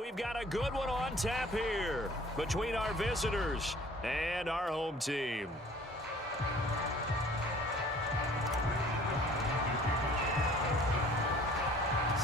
We've got a good one on tap here between our visitors and our home team.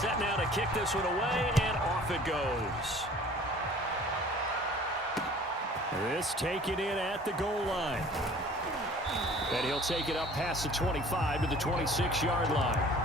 Set now to kick this one away, and off it goes. This taken in at the goal line. And he'll take it up past the 25 to the 26-yard line.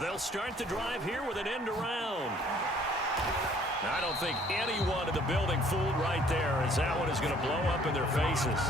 They'll start the drive here with an end around. I don't think anyone in the building fooled right there, as that one is going to blow up in their faces.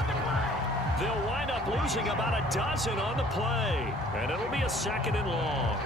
They'll wind up losing about a dozen on the play, and it'll be a 2nd and long.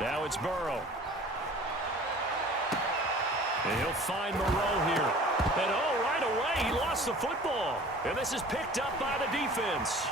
Now it's Burrow. And he'll find Moreau here. And oh, right away, he lost the football. And this is picked up by the defense.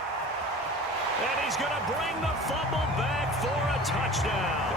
And he's going to bring the fumble back for a touchdown.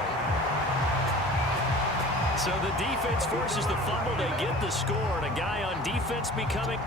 So the defense forces the fumble. They get the score. And a guy on defense becoming...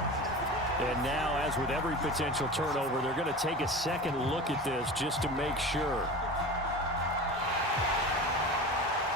And now, as with every potential turnover, they're going to take a second look at this just to make sure.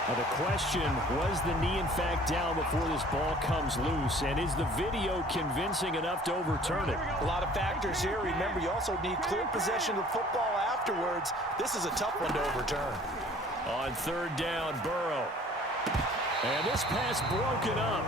Now the question, was the knee in fact down before this ball comes loose? And is the video convincing enough to overturn it? A lot of factors here. Remember, you also need clear possession of the football afterwards. This is a tough one to overturn. On 3rd down, Burrow. And this pass broken up.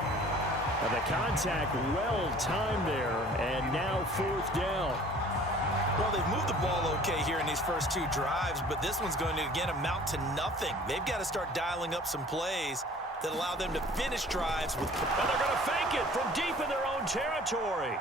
And the contact well timed there. And now 4th down. Well, they've moved the ball okay here in these first 2 drives, but this one's going to, again, amount to nothing. They've got to start dialing up some plays that allow them to finish drives with... And they're going to fake it from deep in their own territory.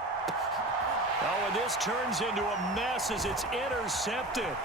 Oh, and this turns into a mess as it's intercepted.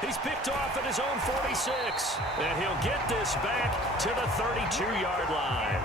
He's picked off at his own 46. And he'll get this back to the 32-yard line.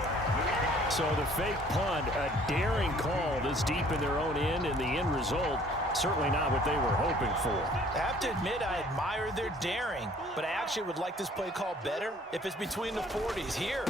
So the fake punt, a daring call this deep in their own end, and the end result, certainly not what they were hoping for. I have to admit, I admire their daring, but I actually would like this play call better if it's between the 40s here.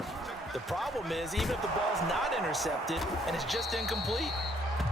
The problem is, even if the ball's not intercepted and it's just incomplete,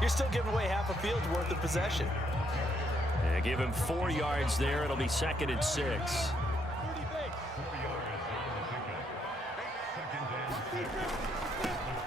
you're still giving away half a field's worth of possession. Yeah, give him 4 yards there. It'll be 2nd and 6.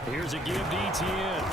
Here's a give to Etienne.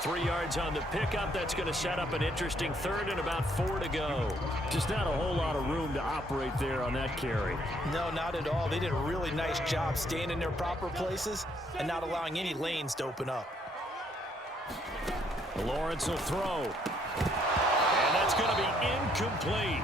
3 yards on the pickup. That's going to set up an interesting 3rd and about 4 to go. Just not a whole lot of room to operate there on that carry. No, not at all. They did a really nice job staying in their proper places and not allowing any lanes to open up. Lawrence will throw. And that's going to be incomplete.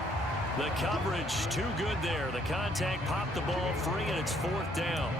The coverage too good there. The contact popped the ball free, and it's 4th down.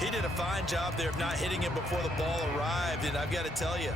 He did a fine job there of not hitting it before the ball arrived, and I've got to tell you,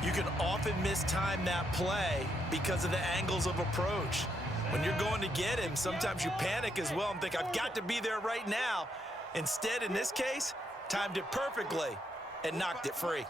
you can often mistime that play because of the angles of approach. When you're going to get him, sometimes you panic as well and think, I've got to be there right now. Instead, in this case, timed it perfectly and knocked it free.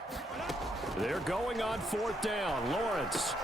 They're going on 4th down. Lawrence.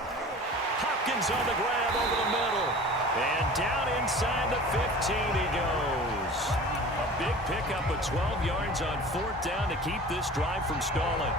Hopkins on the grab over the middle. And down inside the 15 he goes. A big pickup of 12 yards on 4th down to keep this drive from stalling.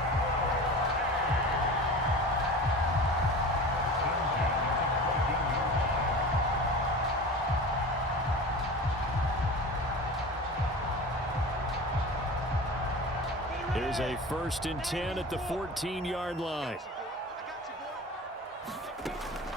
Here's a 1st and 10 at the 14-yard line.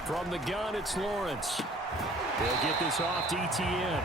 From the gun, it's Lawrence. They'll get this off to Etienne.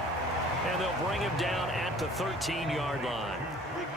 And they'll bring him down at the 13-yard line.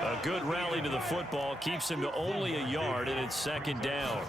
A good rally to the football keeps him to only a yard, and it's 2nd down.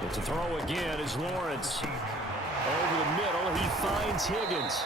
But to throw again is Lawrence. Over the middle, he finds Higgins.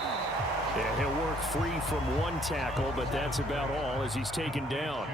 And he'll work free from 1 tackle, but that's about all as he's taken down.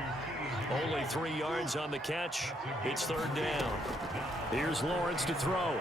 Only 3 yards on the catch. It's 3rd down. Here's Lawrence to throw.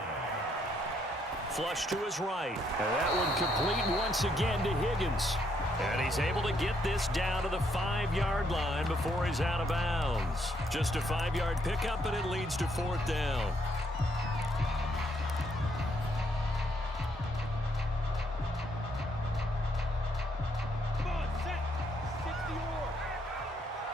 Flush to his right. And that one complete once again to Higgins. And he's able to get this down to the 5-yard line before he's out of bounds. Just a 5-yard pickup, and it leads to 4th down.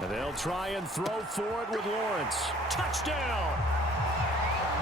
And they'll try and throw for it with Lawrence. Touchdown!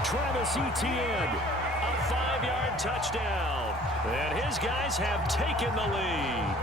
Travis Etienne, a 5-yard touchdown. And his guys have taken the lead.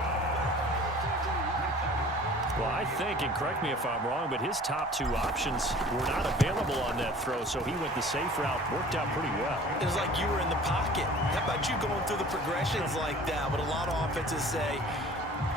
Well, I think, and correct me if I'm wrong, but his top 2 options were not available on that throw, so he went the safe route, worked out pretty well. It was like you were in the pocket. How about you going through the progressions like that? But a lot of offenses say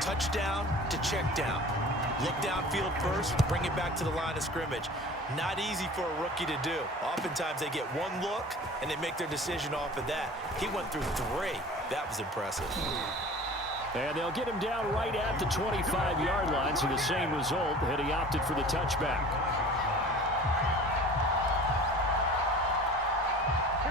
touchdown to check down. Look downfield first, bring it back to the line of scrimmage. Not easy for a rookie to do. Oftentimes they get one look and they make their decision off of that. He went through 3. That was impressive. And they'll get him down right at the 25-yard line, so the same result, and he opted for the touchback.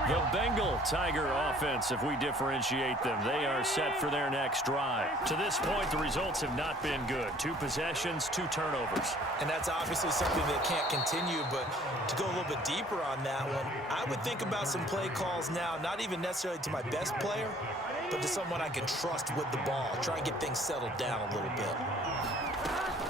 The Bengal Tiger offense, if we differentiate them, they are set for their next drive. To this point, the results have not been good. 2 possessions, 2 turnovers. And that's obviously something that can't continue, but to go a little bit deeper on that one, I would think about some play calls now, not even necessarily to my best player, but to someone I can trust with the ball. Try and get things settled down a little bit.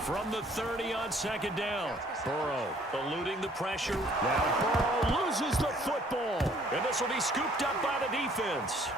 From the 30 on 2nd down. Burrow eluding the pressure. Now Burrow loses the football. And this will be scooped up by the defense.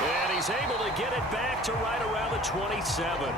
And he's able to get it back to right around the 27.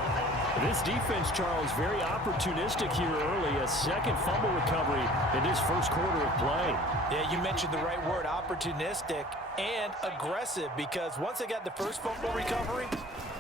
This defense, Charles, very opportunistic here early. A 2nd fumble recovery in this 1st quarter of play. Yeah, you mentioned the right word, opportunistic and aggressive, because once they got the 1st fumble recovery,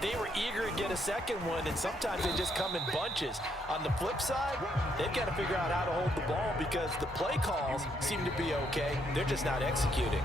they were eager to get a 2nd one, and sometimes they just come in bunches. On the flip side, they've got to figure out how to hold the ball because the play calls seem to be okay. They're just not executing.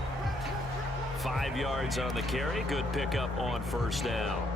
5 yards on the carry. Good pickup on 1st down.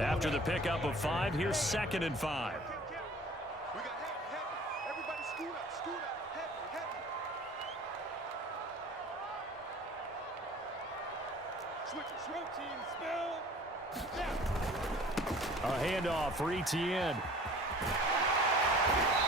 After the pickup of 5, here's 2nd and 5. Everybody scoot up, heavy. A handoff for Etienne.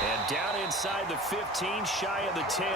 And down inside the 15, shy of the 10.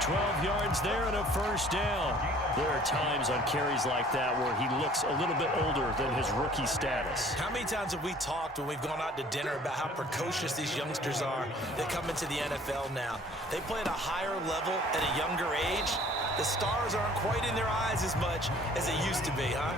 12 yards there and a 1st down. There are times on carries like that where he looks a little bit older than his rookie status. How many times have we talked when we've gone out to dinner about how precocious these youngsters are that come into the NFL now? They play at a higher level at a younger age. The stars aren't quite in their eyes as much as they used to be, huh?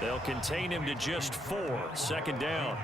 They'll contain him to just 4. 2nd down.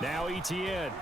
Now Etienne.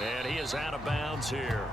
And he is out of bounds here.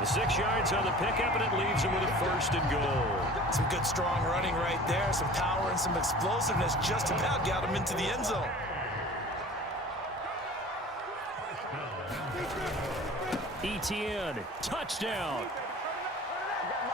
The 6 yards on the pickup, and it leaves him with a 1st and goal. Some good, strong running right there. Some power and some explosiveness just about got him into the end zone. Etienne, touchdown.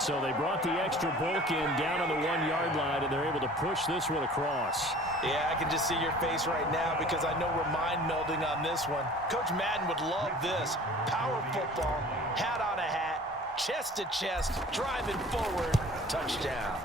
So they brought the extra bulk in down on the 1-yard line, and they're able to push this one across. Yeah, I can just see your face right now because I know we're mind melding on this one. Coach Madden would love this. Power football, hat on a hat, chest to chest, driving forward, touchdown.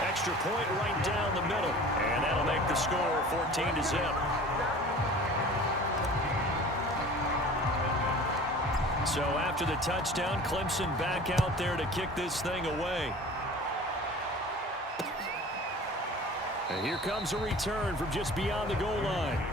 Extra point right down the middle, and that'll make the score 14-0. So after the touchdown, Clemson back out there to kick this thing away. And here comes a return from just beyond the goal line.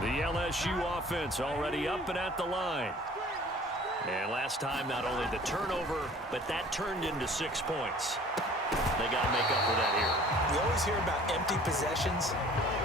The LSU offense already up and at the line. And last time, not only the turnover, but that turned into 6 points. They got to make up for that here. We always hear about empty possessions,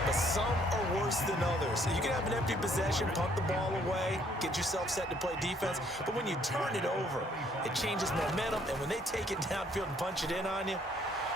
but some are worse than others. So you can have an empty possession, punt the ball away, get yourself set to play defense, but when you turn it over, it changes momentum, and when they take it downfield and punch it in on you,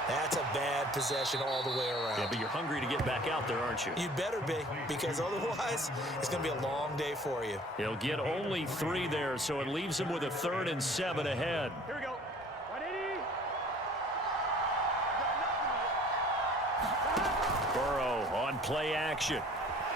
That's a bad possession all the way around. Yeah, but you're hungry to get back out there, aren't you? You'd better be, because otherwise it's going to be a long day for you. He'll get only 3 there, so it leaves him with a 3rd and 7 ahead. Here we go. Burrow on play action.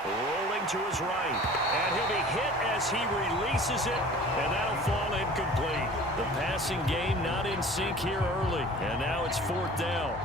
Rolling to his right. And he'll be hit as he releases it, and that'll fall incomplete. The passing game not in sync here early, and now it's 4th down.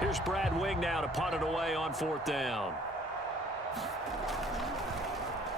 Here's Brad Wing now to punt it away on 4th down.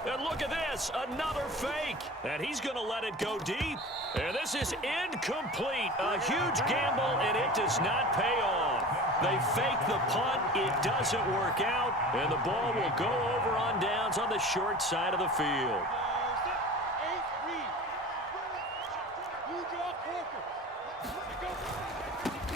And look at this, another fake. And he's going to let it go deep. And this is incomplete. A huge gamble, and it does not pay off. They fake the punt. It doesn't work out. And the ball will go over on downs on the short side of the field.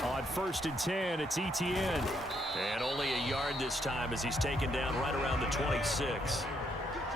On 1st and 10, it's Etienne. And only a yard this time as he's taken down right around the 26.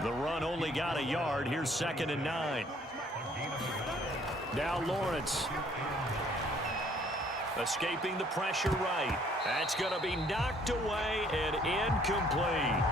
The run only got a yard. Here's 2nd and 9. Now Lawrence. Escaping the pressure right. That's going to be knocked away and incomplete.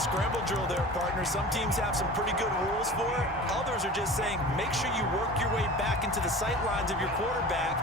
Scramble drill there, partner. Some teams have some pretty good rules for it. Others are just saying, make sure you work your way back into the sight lines of your quarterback,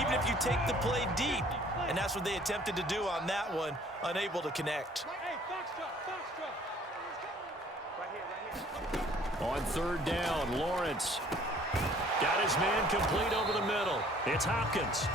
even if you take the play deep. And that's what they attempted to do on that one, unable to connect. On 3rd down, Lawrence got his man complete over the middle. It's Hopkins.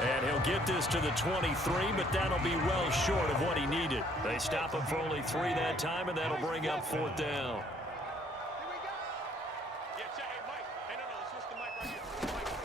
And he'll get this to the 23, but that'll be well short of what he needed. They stop him for only 3 that time, and that'll bring up 4th down.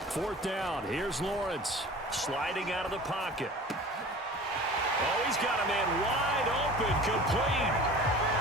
4th down. Here's Lawrence sliding out of the pocket. Oh, he's got a man wide open, complete.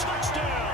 Touchdown.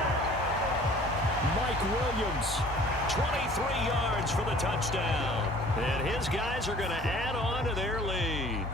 Mike Williams, 23 yards for the touchdown. And his guys are going to add on to their lead.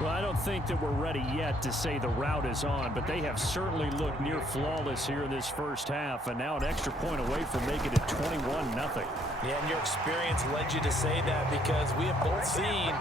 Well, I don't think that we're ready yet to say the route is on, but they have certainly looked near flawless here in this first half, and now an extra point away from making it 21-0. Yeah, and your experience led you to say that, because we have both seen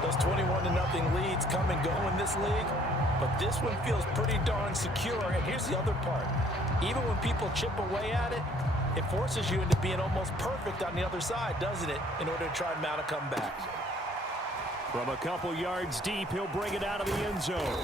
those 21-0 leads come and go in this league, but this one feels pretty darn secure. And here's the other part. Even when people chip away at it, it forces you into being almost perfect on the other side, doesn't it, in order to try and mount a comeback. From a couple yards deep, he'll bring it out of the end zone.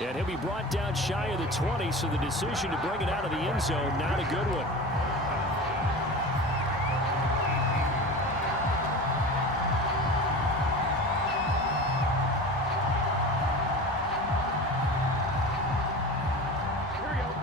And he'll be brought down shy of the 20, so the decision to bring it out of the end zone, not a good one.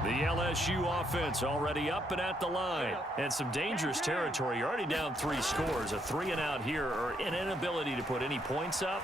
The LSU offense already up and at the line. And some dangerous territory. You're already down 3 scores. A 3-and-out here, or an inability to put any points up.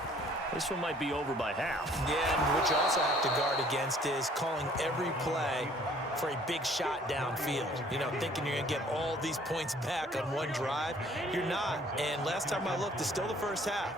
This one might be over by half. Yeah, and what you also have to guard against is calling every play for a big shot downfield. You know, thinking you're going to get all these points back on one drive. You're not. And last time I looked, it's still the first half.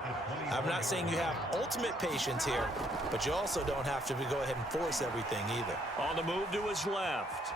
I'm not saying you have ultimate patience here, but you also don't have to go ahead and force everything either. On the move to his left.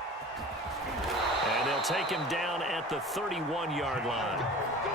And they'll take him down at the 31-yard line.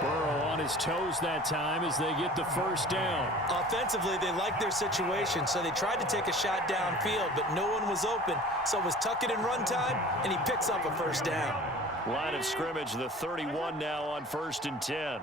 Burrow on his toes that time as they get the first down. Offensively, they liked their situation, so they tried to take a shot downfield, but no one was open. So it was tuck it and run time, and he picks up a first down. Line of scrimmage, the 31 now on 1st and 10.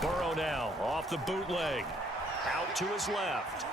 Burrow now off the bootleg. Out to his left.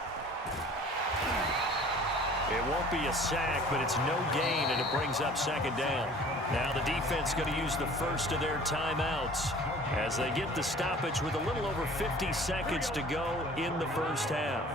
It won't be a sack, but it's no gain, and it brings up 2nd down. Now the defense going to use the first of their timeouts as they get the stoppage with a little over 50 seconds to go in the first half.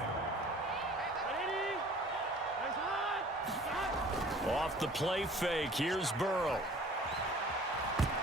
Off the play fake, here's Burrow.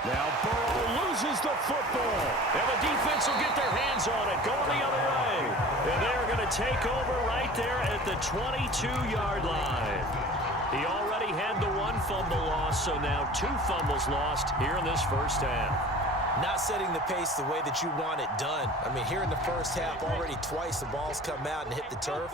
Now Burrow loses the football, and the defense will get their hands on it, going the other way. And they're going to take over right there at the 22-yard line. He already had the 1 fumble loss, so now 2 fumbles lost here in this first half. Not setting the pace the way that you want it done. I mean, here in the first half, already twice the ball's come out and hit the turf.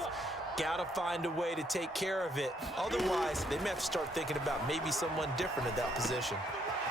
Got to find a way to take care of it. Otherwise, they may have to start thinking about maybe someone different at that position.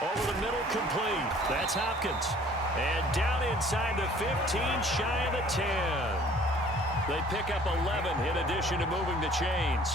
Over the middle, complete. That's Hopkins. And down inside the 15, shy of the 10. They pick up 11 in addition to moving the chains.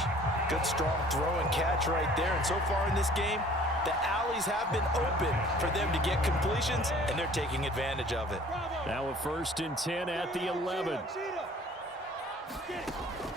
Good, strong throw and catch right there. And so far in this game, the alleys have been open for them to get completions, and they're taking advantage of it. Now a 1st and 10 at the 11.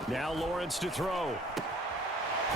Now Lawrence to throw.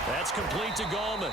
That's complete to Gallman.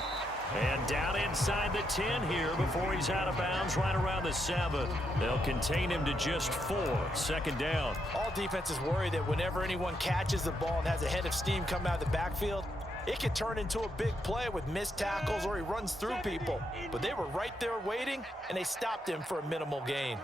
And down inside the 10 here before he's out of bounds right around the 7. They'll contain him to just 4. 2nd down. All defenses worry that whenever anyone catches the ball and has a head of steam come out of the backfield, it can turn into a big play with missed tackles or he runs through people. But they were right there waiting, and they stopped him for a minimal gain.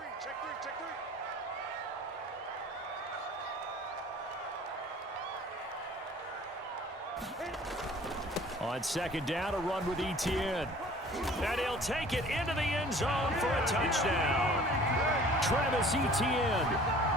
On 2nd down, a run with Etienne. And he'll take it into the end zone for a touchdown. Travis Etienne,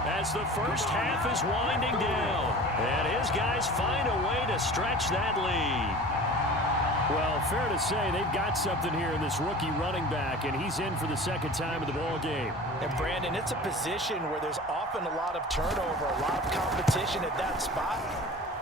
as the first half is winding down. And his guys find a way to stretch that lead. Well, fair to say they've got something here in this rookie running back, and he's in for the 2nd time of the ball game. And Brandon, it's a position where there's often a lot of turnover, a lot of competition at that spot.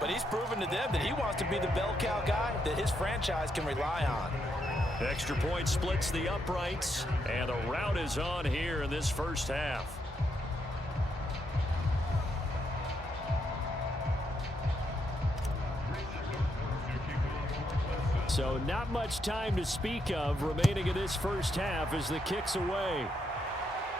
But he's proven to them that he wants to be the bell cow guy that his franchise can rely on. Extra point splits the uprights, and the route is on here in this first half. So not much time to speak of remaining in this first half as the kick's away.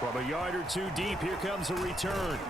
From a yard or two deep, here comes a return.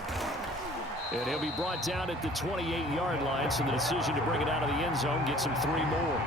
And he'll be brought down at the 28-yard line, so the decision to bring it out of the end zone gets him 3 more.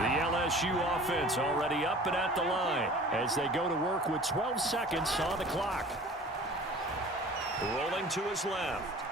The LSU offense already up and at the line as they go to work with 12 seconds on the clock. Rolling to his left.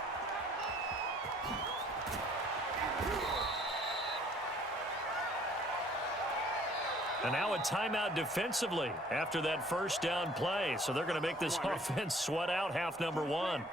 And now a timeout defensively after that first down play. So they're going to make this offense sweat out half number 1.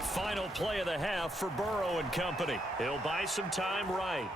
Final play of the half for Burrow and company. He'll buy some time right.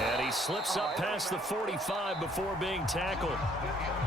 And he slips up past the 45 before being tackled.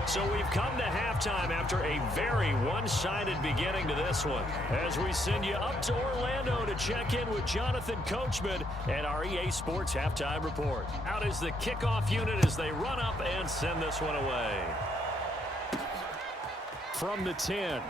So we've come to halftime after a very one-sided beginning to this one. As we send you up to Orlando to check in with Jonathan Coachman and our EA Sports Halftime Report. Out is the kickoff unit as they run up and send this one away. From the 10.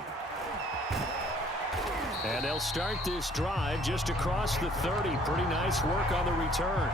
And they'll start this drive just across the 30. Pretty nice work on the return.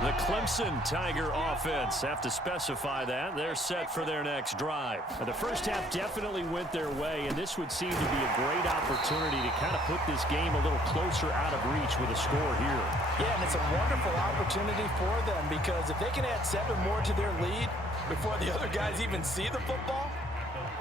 The Clemson Tiger offense, have to specify that. They're set for their next drive. The first half definitely went their way, and this would seem to be a great opportunity to kind of put this game a little closer out of reach with a score here. Yeah, and it's a wonderful opportunity for them because if they can add 7 more to their lead before the other guys even see the football,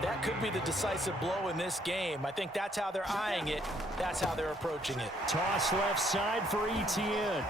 that could be the decisive blow in this game. I think that's how they're eyeing it. That's how they're approaching it. Toss left side for Etienne.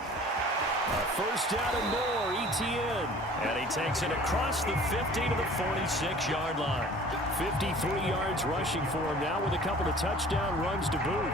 First down and more, Etienne. And he takes it across the 50 to the 46-yard line. 53 yards rushing for him now with a couple of touchdown runs to boot.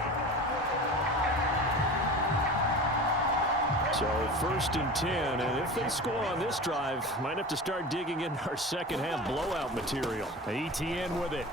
So 1st and 10, and if they score on this drive, might have to start digging in our second half blowout material. Etienne with it.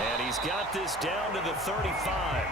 And he's got this down to the 35.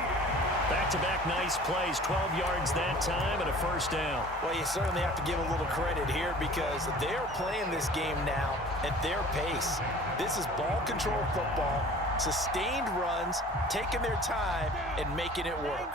Back-to-back nice plays, 12 yards that time and a first down. Well, you certainly have to give a little credit here because they're playing this game now at their pace. This is ball control football, sustained runs, taking their time and making it work.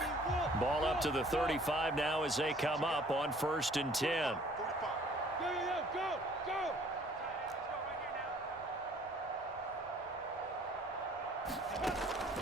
Ball up to the 35 now as they come up on 1st and 10.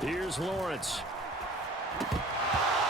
Here's Lawrence.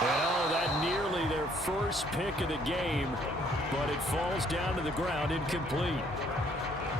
And oh, that nearly their first pick of the game, but it falls down to the ground incomplete.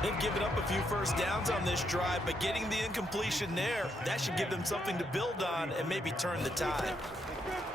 They've given up a few first downs on this drive, but getting the incompletion there, that should give them something to build on and maybe turn the tide.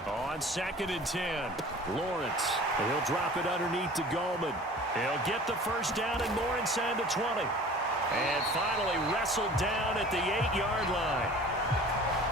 On 2nd and 10, Lawrence. He'll drop it underneath to Gallman. He'll get the first down and more inside the 20. And finally wrestled down at the 8-yard line.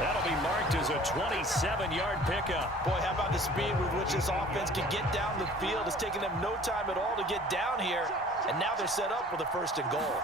That'll be marked as a 27-yard pickup. Boy, how about the speed with which this offense can get down the field? It's taken them no time at all to get down here. And now they're set up with a 1st and goal.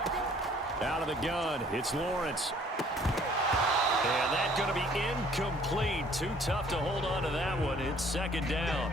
Out of the gun, it's Lawrence. And that's going to be incomplete. Too tough to hold on to that one. It's 2nd down.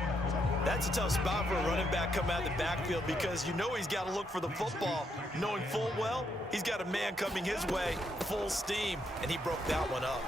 That's a tough spot for a running back coming out of the backfield because you know he's got to look for the football, knowing full well he's got a man coming his way, full steam, and he broke that one up.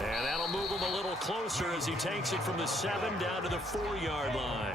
And that'll move him a little closer as he takes it from the 7 down to the 4-yard line.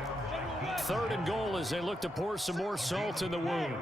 3rd and goal as they look to pour some more salt in the wound.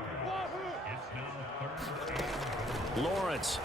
Lawrence.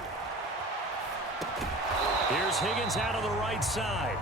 Here's Higgins out of the right side.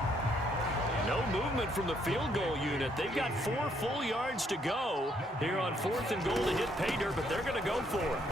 No movement from the field goal unit. They've got 4 full yards to go here on 4th and goal to hit pay dirt, but they're going to go for it.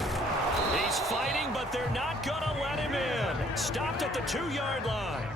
He's fighting, but they're not going to let him in. Stopped at the 2-yard line.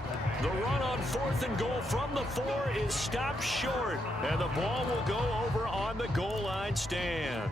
The run on 4th and goal from the 4 is stopped short, and the ball will go over on the goal line stand.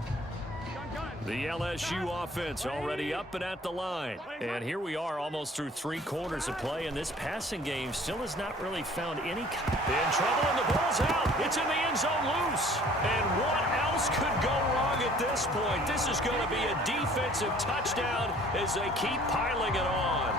The LSU offense already up and at the line. And here we are almost through 3 quarters of play, and this passing game still has not really found any. In trouble, and the ball's out. It's in the end zone loose. And what else could go wrong at this point? This is going to be a defensive touchdown as they keep piling it on.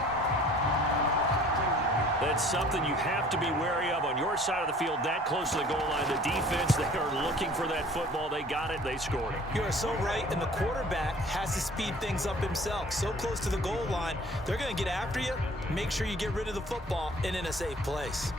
That's something you have to be wary of on your side of the field, that close to the goal line. The defense, they are looking for that football. They got it. They scored it. You are so right, and the quarterback has to speed things up himself. So close to the goal line, they're going to get after you. Make sure you get rid of the football and in a safe place.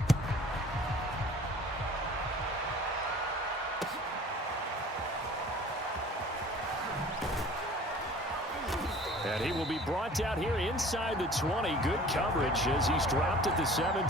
And he will be brought down here inside the 20. Good coverage as he's dropped at the 17.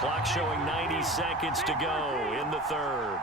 Clock showing 90 seconds to go in the 3rd.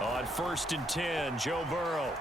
On 1st and 10, Joe Burrow.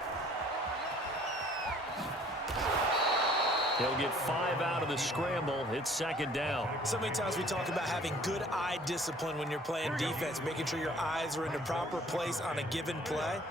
He'll get 5 out of the scramble. It's 2nd down. So many times we talk about having good eye discipline when you're playing defense, making sure your eyes are in the proper place on a given play.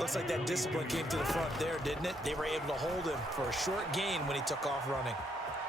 Looks like that discipline came to the front there, didn't it? They were able to hold him for a short gain when he took off running.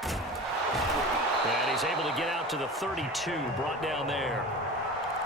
And he's able to get out to the 32, brought down there.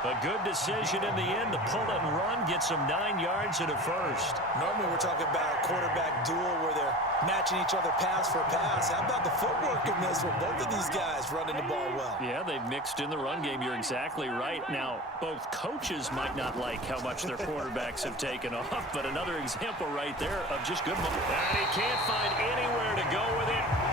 A good decision in the end to pull it and run, get some 9 yards and a 1st. Normally we're talking about a quarterback duel where they're matching each other pass for pass. How about the footwork in this one? Both of these guys running the ball well. Yeah, they've mixed in the run game. You're exactly right. Now, both coaches might not like how much their quarterbacks have taken off, but another example right there of just good momentum. And he can't find anywhere to go with it,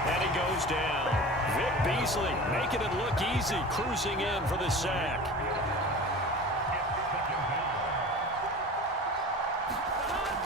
and he goes down. Vic Beasley making it look easy, cruising in for the sack.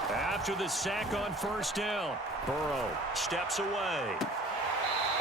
After the sack on 1st down, Burrow steps away.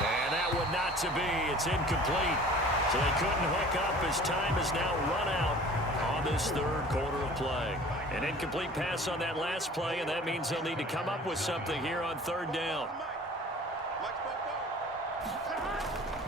And that would not to be. It's incomplete. So they couldn't hook up as time has now run out on this 3rd quarter of play. An incomplete pass on that last play, and that means they'll need to come up with something here on 3rd down.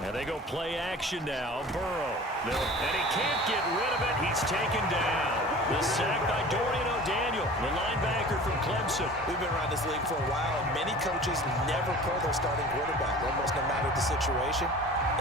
And they go play action now. Burrow. And he can't get rid of it. He's taken down. The sack by Dorian O'Daniel, the linebacker from Clemson. We've been around this league for a while, and many coaches never pull their starting quarterback, almost no matter the situation.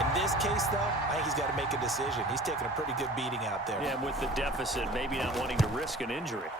In this case, though, I think he's got to make a decision. He's taking a pretty good beating out there. Yeah, with the deficit, maybe not wanting to risk an injury.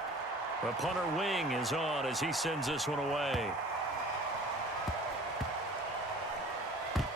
The punter wing is on as he sends this one away.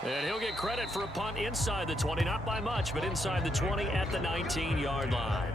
And he'll get credit for a punt inside the 20, not by much, but inside the 20 at the 19-yard line.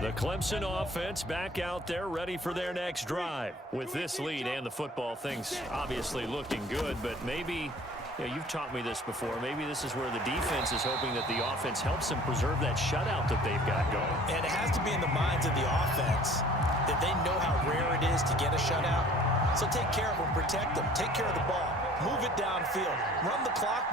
The Clemson offense back out there ready for their next drive. With this lead and the football, things obviously looking good, but maybe, you've taught me this before, maybe this is where the defense is hoping that the offense helps them preserve that shutout that they've got going. And it has to be in the minds of the offense that they know how rare it is to get a shutout. So take care of them, protect them, take care of the ball, move it downfield, run the clock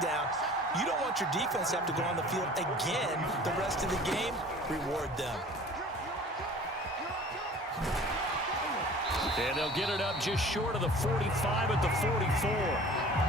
down. You don't want your defense to have to go on the field again the rest of the game. Reward them. And they'll get it up just short of the 45 at the 44.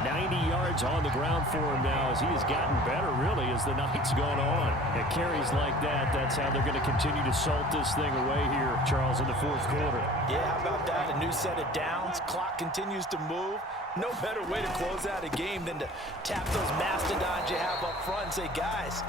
90 yards on the ground for him now as he has gotten better, really, as the night's gone on. It carries like that. That's how they're going to continue to salt this thing away here, Charles, in the fourth quarter. Yeah, how about that? A new set of downs. Clock continues to move. No better way to close out a game than to tap those mastodons you have up front and say, guys,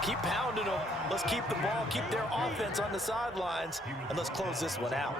keep pounding them. Let's keep the ball, keep their offense on the sidelines, and let's close this one out.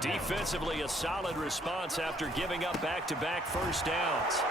Defensively, a solid response after giving up back-to-back first downs.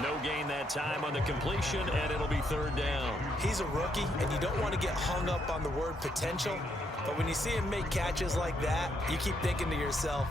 No gain that time on the completion, and it'll be third down. He's a rookie, and you don't want to get hung up on the word potential, but when you see him make catches like that, you keep thinking to yourself,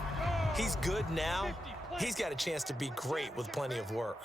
he's good now. He's got a chance to be great with plenty of work.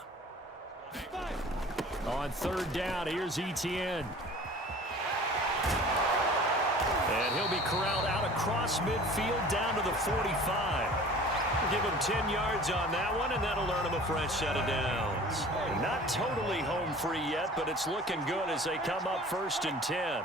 On third down, here's Etienne. And he'll be corralled out across midfield down to the 45. We'll give him 10 yards on that one, and that'll earn him a fresh set of downs. Not totally home free yet, but it's looking good as they come up first and 10.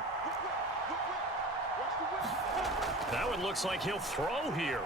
That one looks like he'll throw here.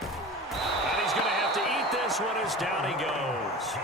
And he's going to have to eat this one as down he goes.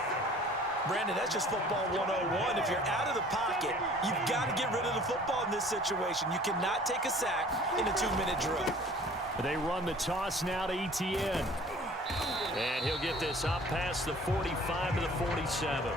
Brandon, that's just football 101. If you're out of the pocket, you've got to get rid of the football in this situation. You cannot take a sack in a 2-minute drill. They run the toss now to Etienne. And he'll get this up past the 45 to the 47.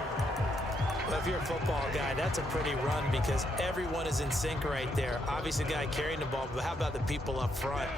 Well, if you're a football guy, that's a pretty run because everyone is in sync right there. Obviously, the guy carrying the ball, but how about the people up front?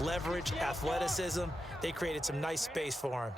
Leverage, athleticism, they created some nice space for him.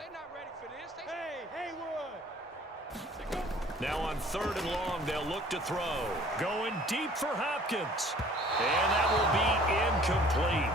Now on third and long, they'll look to throw. Going deep for Hopkins. And that will be incomplete.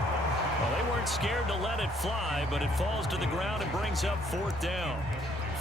Well, they weren't scared to let it fly, but it falls to the ground and brings up fourth down.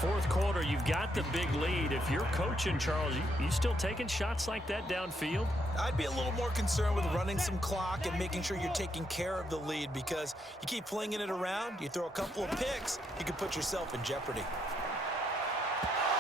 Fourth quarter, you've got the big lead. If you're coaching, Charles, you still taking shots like that downfield? I'd be a little more concerned with running some clock and making sure you're taking care of the lead because you keep flinging it around, you throw a couple of picks, you can put yourself in jeopardy.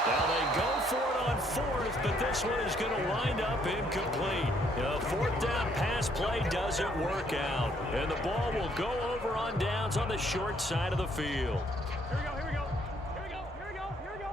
Now they go for it on fourth, but this one is going to wind up incomplete. The fourth down pass play doesn't work out, and the ball will go over on downs on the short side of the field. Here we go, here we go. Here we go, here we go, here we go.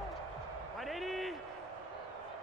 180.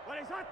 180.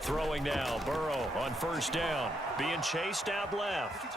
Throwing now, Burrow on first down, being chased out left.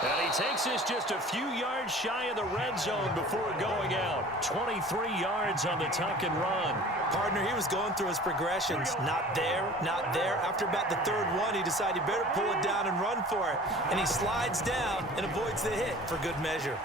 And he takes this just a few yards shy of the red zone before going out. 23 yards on the tuck and run. Partner, he was going through his progressions. Not there, not there. After about the third one, he decided he better pull it down and run for it. And he slides down and avoids the hit for good measure.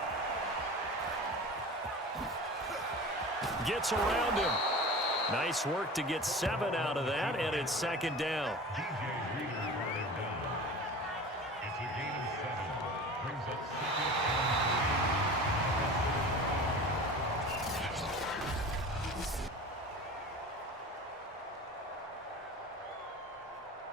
Gets around him. Nice work to get 7 out of that, and it's second down.